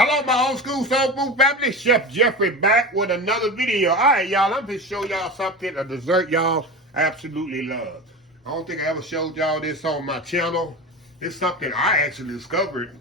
Hello, my old school soul food family. Chef Jeffrey back with another video. All right, y'all, I'm going to show y'all something, a dessert y'all absolutely love. I don't think I ever showed y'all this on my channel. It's something I actually discovered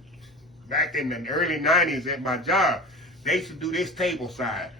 back in the early 90s at my job. They used to do this table side.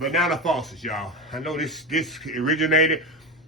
Banana faucets, y'all. I know this originated,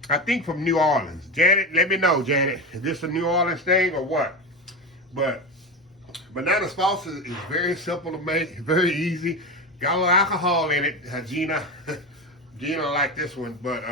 I think, from New Orleans. Janet, let me know, Janet. Is this a New Orleans thing or what? But banana faucet is very simple to make, very easy. Got a little alcohol in it. Gina like this one, but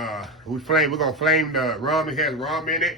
we're gonna flame the rum. It has rum in it.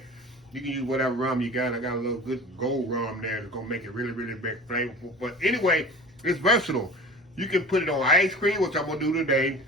You can use whatever rum you got. I got a little good gold rum there that's gonna make it really, really big, flavorful. But anyway, it's versatile. You can put it on ice cream, which I'm gonna do today.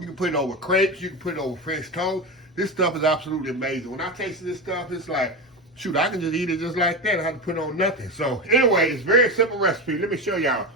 You can put it over crepes. You can put it over French toast. This stuff is absolutely amazing. When I tasted this stuff, it's like, shoot, I can just eat it just like that. I have to put on nothing. So anyway, it's a very simple recipe. Let me show y'all.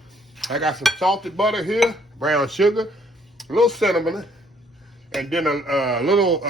I got some salted butter here, brown sugar, a little cinnamon, and then a little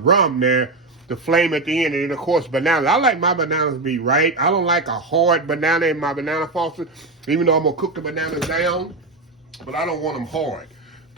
rum there to flame at the end. And then, of course, bananas. I like my bananas to be right. I don't like a hard banana in my banana faucet, even though I'm going to cook the bananas down. But I don't want them hard.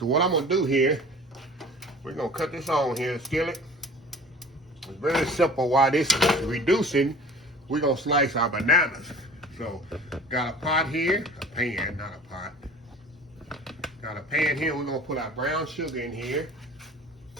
So what I'm going to do here, we're going to cut this on here, skillet. It's very simple. While this is reducing, we're going to slice our bananas. So, got a pot here, a pan, not a pot. Got a pan here. We're going to put our brown sugar in here.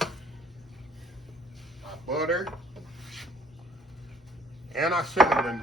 Our butter. And our cinnamon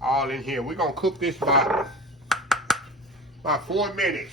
all in here. We're going to cook this about 4 minutes.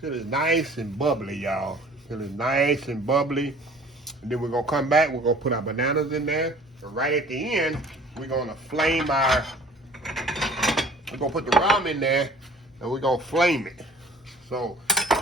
Till it's nice and bubbly, y'all. Till it's nice and bubbly. And then we're going to come back, we're going to put our bananas in there. And right at the end, we're going to flame we're going to put the rum in there, and we're going to flame it. So,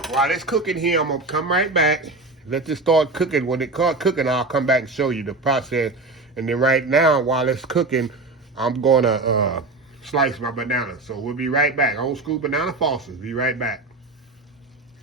while it's cooking here, I'm going to come right back. Let this start cooking. When it starts cooking, I'll come back and show you the process. And then right now, while it's cooking, I'm going to slice my bananas. So, we'll be right back. Old school banana faucets. Be right back.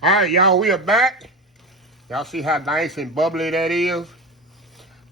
All right, y'all, we are back. Y'all see how nice and bubbly that is?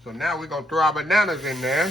So now we're going to throw our bananas in there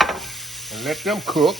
and let them cook.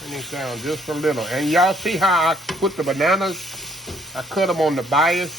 Turn this down just a little. And y'all see how I put the bananas? I cut them on the bias.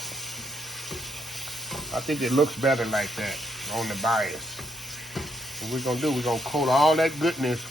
I think it looks better like that, on the bias. What we're going to do, we're going to coat all that goodness.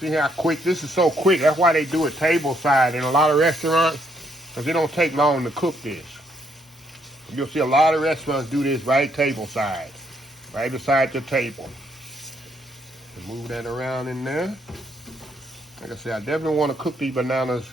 See how quick? This is so quick. That's why they do it table side in a lot of restaurants. Because it don't take long to cook this. You'll see a lot of restaurants do this right table side. Right beside your table. And move that around in there. Like I said, I definitely want to cook these bananas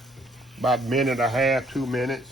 about a minute and a half, 2 minutes.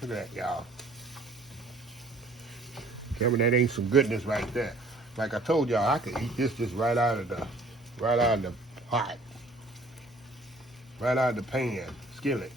Look at that, y'all. Tell me that ain't some goodness right there. Like I told y'all, I could eat this just right out of the pot. Right out of the pan, skillet.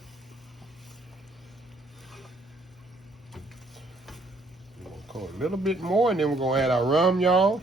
A little bit more, and then we're gonna add our rum, y'all,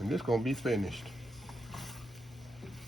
and this gonna be finished.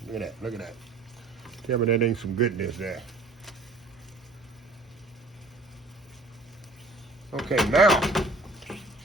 Look at that, look at that. Tell me that ain't some goodness there. Okay, now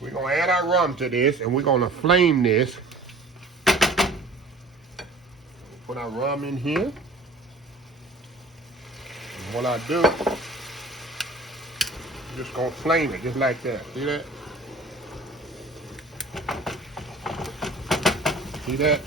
we're gonna add our rum to this, and we're gonna flame this. Put our rum in here, and what I do, just gonna flame it just like that. See that? See that?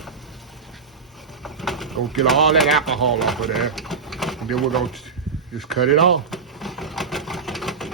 Gonna get all that alcohol off of there. And then we're gonna just cut it off.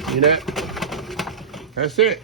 See that? That's it.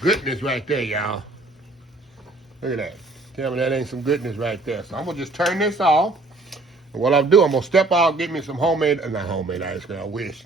Goodness right there, y'all. Look at that. Tell me that ain't some goodness right there. So I'm gonna just turn this off. And what I'll do, I'm going to step out, get me some not homemade ice cream, I wish.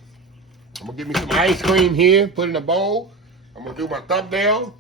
I'm going to get me some ice cream here, put in a bowl. I'm going to do my thumbnail.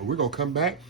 And we're going to come back,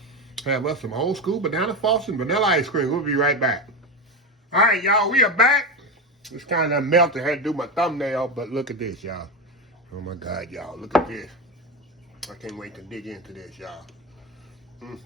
have us some old school banana faucet and vanilla ice cream. We'll be right back. All right, y'all, we are back. It's kind of melted. I had to do my thumbnail, but look at this, y'all. Oh, my God, y'all. Look at this. I can't wait to dig into this, y'all. Look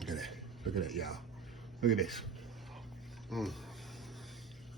at that. Look at that, y'all. Look at this.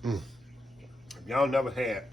If y'all never had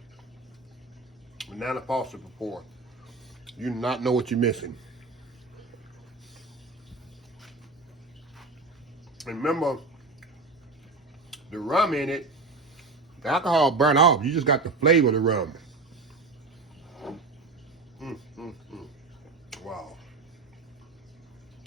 banana faucet before, you do not know what you're missing. Remember, the rum in it, the alcohol burn off. You just got the flavor of the rum. Wow.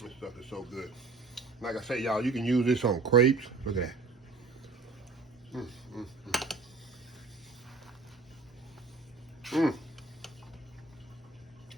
This stuff is so good. Like I say, y'all, you can use this on crepes. Look at that.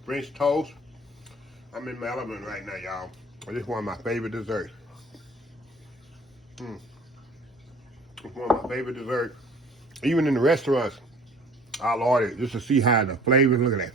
French toast. I'm in my element right now, y'all. This is one of my favorite desserts. It's one of my favorite desserts. Even in the restaurants, I'll order it just to see how the flavors. Look at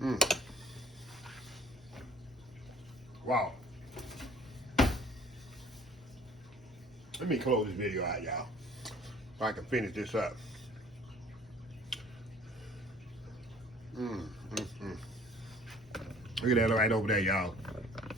that. Wow. Let me close this video out, y'all, so I can finish this up. Look at that right over there, y'all.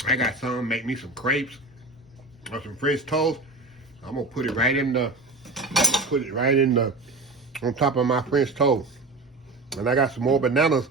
I got some. Make me some crepes or some French toast. I'm gonna put it right in the, on top of my French toast. And I got some more bananas.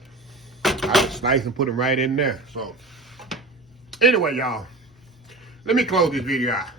I just slice and put them right in there. So, anyway, y'all, let me close this video out.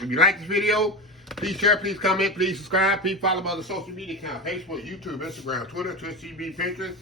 If you like this video, please share, please comment, please subscribe, please follow my other social media accounts: Facebook, YouTube, Instagram, Twitter, Twitch TV, Pinterest,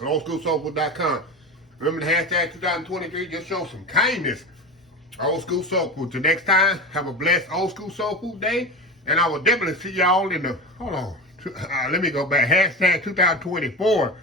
and oldschoolsoulfood.com. Remember the hashtag 2023, just show some kindness. Old School Soul Food. Till next time, have a blessed Old School Soul Food Day. And I will definitely see y'all in the, hold on, let me go back. Hashtag 2024.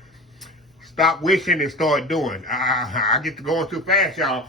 Stop wishing and start doing. I get to going too fast, y'all.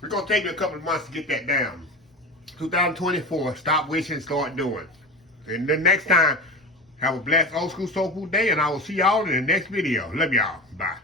We're going to take me a couple of months to get that down. 2024, stop wishing, start doing. And the next time, have a blessed Old School Soul Food Day, and I will see y'all in the next video. Love y'all. Bye.